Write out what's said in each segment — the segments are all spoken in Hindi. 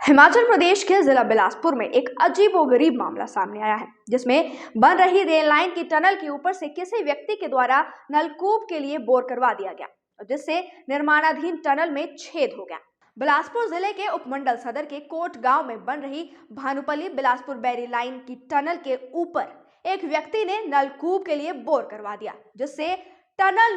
हिमाचल प्रदेश के जिला बिलासपुर में एक अजीबोगरीब मामला सामने आया है, जिसमें बन रही रेल लाइन की टनल के ऊपर से किसी व्यक्ति के द्वारा नलकूप के लिए बोर करवा दिया गया, जिससे निर्माणाधीन टनल में छेद हो गया। बिलासपुर जिले के उपमंडल सदर के कोट गांव में बन रही भानुपल्ली बिलासपुर बैरी लाइन की टनल के ऊपर एक व्यक्ति ने नलकूप के लिए बोर करवा दिया, जिससे टनल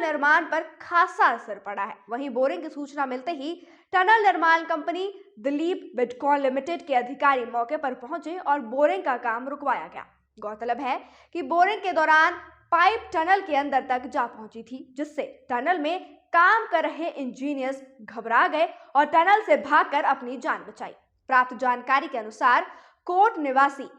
निर्माण पर खासा असर पड़ा है। वहीं बोरिंग की सूचना मिलते ही टनल निर्माण कंपनी दिलीप बिडकॉन लिमिटेड के अधिकारी मौके पर पहुंचे और बोरिंग का काम रुकवाया गया। गौरतलब है कि बोरिंग के दौरान पाइप टनल के अंदर तक जा पहुंची थी, जिससे टनल में काम कर रहे इंजीनियर्स घबरा गए और टनल से भागकर अपनी जान बचाई। प्राप्त जानकारी के अनुसार कोट निवासी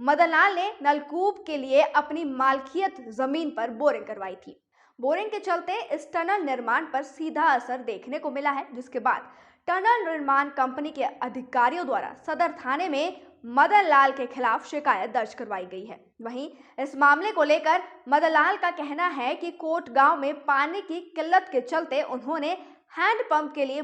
मदनलाल ने नलकूप के लिए अपनी मालकियत जमीन पर बोरिंग करवाई थी। बोरिंग के चलते इस टनल निर्माण पर सीधा असर देखने को मिला है, जिसके बाद टनल निर्माण कंपनी के अधिकारियों द्वारा सदर थाने में मदन लाल के खिलाफ शिकायत दर्ज करवाई गई है। वहीं इस मामले को लेकर मदन लाल का कहना है कि कोट गांव में पानी की किल्लत के चलते उन्होंने हैंडपंप के लिए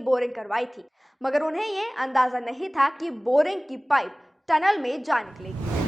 बोरिंग करवाई थी, मगर उन्हें ये अंदाजा नहीं था कि बोरिंग की पाइप टनल में जा निकलेगी।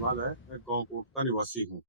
मैं गांव कोट का निवासी हूँ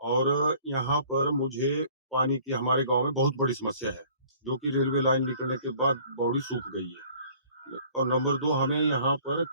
और यहाँ पर मुझे पानी की हमारे गांव में बहुत बड़ी समस्या है, जो कि रेलवे लाइन निकलने के बाद बॉडी सूख गई है। और नंबर 2, हमें यहाँ पर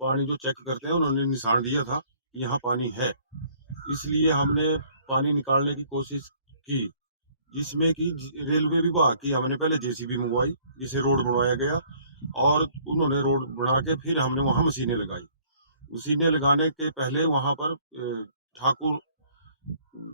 पानी जो चेक करते हैं उन्होंने निशान दिया था कि यहाँ पानी है, इसलिए हमने पानी निकालने की कोशिश की, जिसमें कि रेलवे विभाग की हमने पहले जेसीबी मंगवाई, जिसे रोड बनवाया गया और उन्होंने रोड बना के फिर हमने वहाँ मशीनें लगाई। मशीनें लगाने के पहले वहाँ पर ठाकुर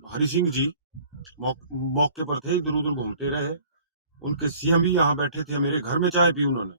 हरि सिंह जी मौके पर थे, इधर उधर घूमते रहे। उनके सीएम भी यहाँ बैठे थे, मेरे घर में चाय पी उन्होंने,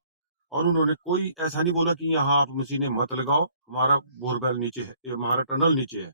और उन्होंने कोई ऐसा नहीं बोला कि यहाँ आप मशीनें मत लगाओ, हमारा बोरवेल नीचे है, हमारा टनल नीचे है।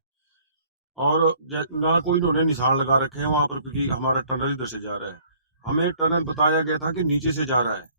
और ना कोई उन्होंने निशान लगा रखे हैं वहां पर, क्योंकि हमारा टनल इधर से जा रहा है। हमें टनल बताया गया था कि नीचे से जा रहा है।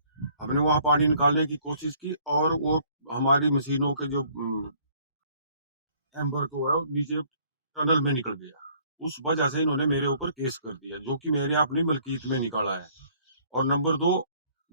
हमने वहां पानी निकालने की कोशिश की और वो हमारी मशीनों के जो एम्बर को है नीचे टनल में निकल गया। उस वजह से इन्होंने मेरे ऊपर केस कर दिया, जो कि मेरे अपनी मलकीत में निकाला है। और नंबर 2,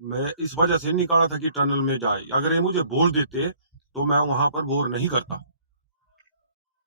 मैं इस वजह से निकाला था कि टनल में जाए, अगर ये मुझे बोल देते तो मैं वहां पर बोर नहीं करता।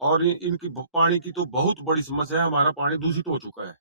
और इनकी पानी की तो बहुत बड़ी समस्या है, हमारा पानी दूषित हो चुका है।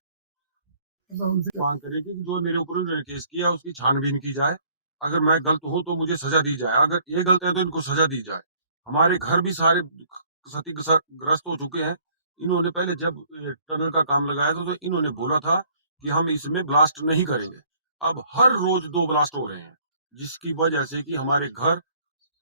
मांग करेगी कि जो मेरे ऊपर उन्होंने केस किया उसकी छानबीन की जाए, अगर मैं गलत हूँ तो मुझे सजा दी जाए, अगर ये गलत है तो इनको सजा दी जाए। हमारे घर भी सारे क्षतिग्रस्त हो चुके हैं। इन्होंने पहले जब टनल का काम लगाया था तो इन्होंने बोला था कि हम इसमें ब्लास्ट नहीं करेंगे। अब हर रोज 2 ब्लास्ट हो रहे हैं, जिसकी वजह से कि हमारे घर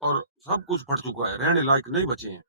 और सब कुछ फट चुका है, रहने लायक नहीं बचे हैं।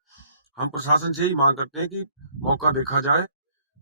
हम प्रशासन से ही मांग करते हैं कि मौका देखा जाए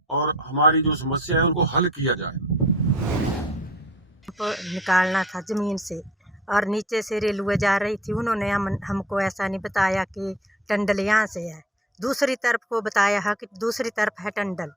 और हमारी जो समस्या है उनको हल किया जाए। निकालना था जमीन से और नीचे से रेलवे जा रही थी, उन्होंने हमको ऐसा नहीं बताया कि टंडल यहाँ से है, दूसरी तरफ को बताया है कि दूसरी तरफ है टंडल।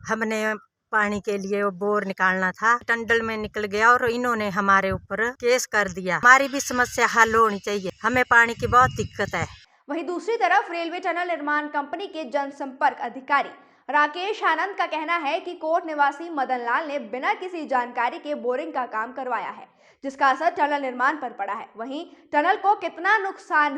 हमने पानी के लिए वो बोर निकालना था, टंडल में निकल गया और इन्होंने हमारे ऊपर केस कर दिया। हमारी भी समस्या हल होनी चाहिए, हमें पानी की बहुत दिक्कत है। वहीं दूसरी तरफ रेलवे टनल निर्माण कंपनी के जनसंपर्क अधिकारी राकेश आनंद का कहना है कि कोट निवासी मदन लाल ने बिना किसी जानकारी के बोरिंग का काम करवाया है, जिसका असर टनल निर्माण पर पड़ा है। वहीं टनल को कितना नुकसान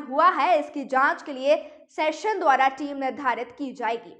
हुआ है, इसकी जांच के लिए सेशन द्वारा टीम निर्धारित की जाएगी,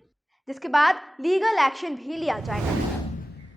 जिसके बाद लीगल एक्शन भी लिया जाएगा।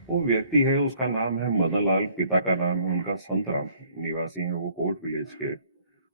वो व्यक्ति है, उसका नाम है मदन लाल, पिता का नाम है उनका संतराम, निवासी है वो कोट विलेज के।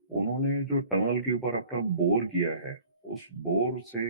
उन्होंने जो टनल के ऊपर अपना बोर किया है, उस बोर से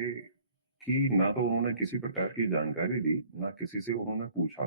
की ना तो उन्होंने किसी प्रकार की जानकारी दी, ना किसी से उन्होंने पूछा,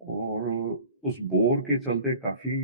और उस बोर के चलते काफी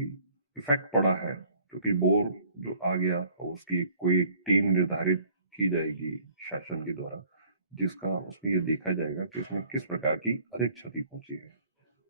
इफेक्ट पड़ा है, क्योंकि बोर जो आ गया उसकी कोई टीम निर्धारित की जाएगी शासन के द्वारा, जिसका उसमें ये देखा जाएगा कि उसमें किस प्रकार की अधिक क्षति पहुंची है।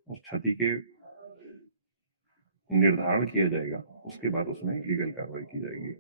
उस क्षति के निर्धारण किया जाएगा, उसके बाद उसमें लीगल कार्रवाई की जाएगी।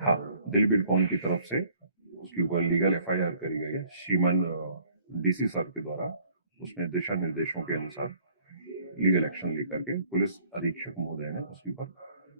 हाँ, दिलीप बिडकॉन की तरफ से उसके ऊपर लीगल एफआईआर करी गई है श्रीमान डीसी सर के द्वारा। उसमें दिशा निर्देशों के अनुसार लीगल एक्शन लेकर के पुलिस अधीक्षक महोदय ने उसके ऊपर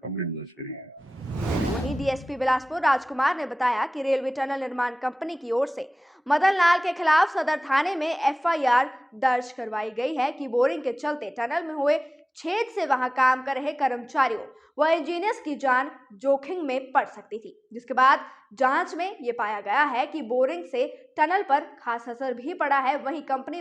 कंप्लेंट दर्ज करी है। वहीं डीएसपी बिलासपुर राजकुमार ने बताया कि रेलवे टनल निर्माण कंपनी की ओर से मदन लाल के खिलाफ सदर थाने में एफआईआर दर्ज करवाई गई है कि बोरिंग के चलते टनल में हुए छेद से वहां काम कर रहे कर्मचारियों व इंजीनियर्स की जान जोखिम में पड़ सकती थी, जिसके बाद जांच में ये पाया गया है कि बोरिंग से टनल पर खास असर भी पड़ा है। वहीं कंपनी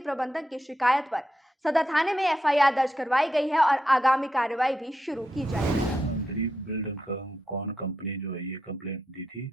प्रबंधक की शिकायत पर सदर थाने में एफआईआर दर्ज करवाई गई है और आगामी कार्रवाई भी शुरू की जाएगी। गरीब बिल्ड कौन कंपनी जो है ये कंप्लेंट दी थी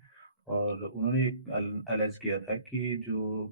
और उन्होंने एक अलेज किया था कि जो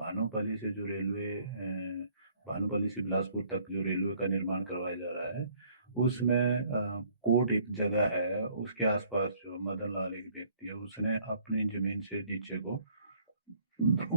भानुपल्ली से जो रेलवे भानुपल्ली से बिलासपुर तक जो रेलवे का निर्माण करवाया जा रहा है उसमें कोर्ट एक जगह है, उसके आसपास जो मदन लाल एक व्यक्ति है उसने अपनी जमीन से नीचे को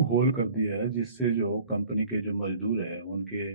होल कर दिया है, जिससे जो कंपनी के जो मजदूर है उनके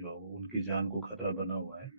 जो उनकी जान को खतरा बना हुआ है।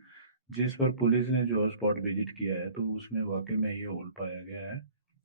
जिस पर पुलिस ने जो स्पॉट विजिट किया है तो उसमें वाकई में ये होल पाया गया है,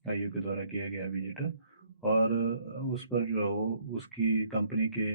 आईओ के द्वारा किया गया विजिट। और उस पर जो है वो उसकी कंपनी के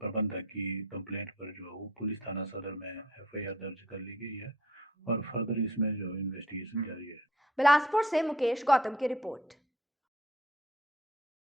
प्रबंधक की कंप्लेंट पर जो है वो पुलिस थाना सदर में एफआईआर दर्ज कर ली गई है और फर्दर इसमें जो इन्वेस्टिगेशन जारी है। बिलासपुर से मुकेश गौतम की रिपोर्ट।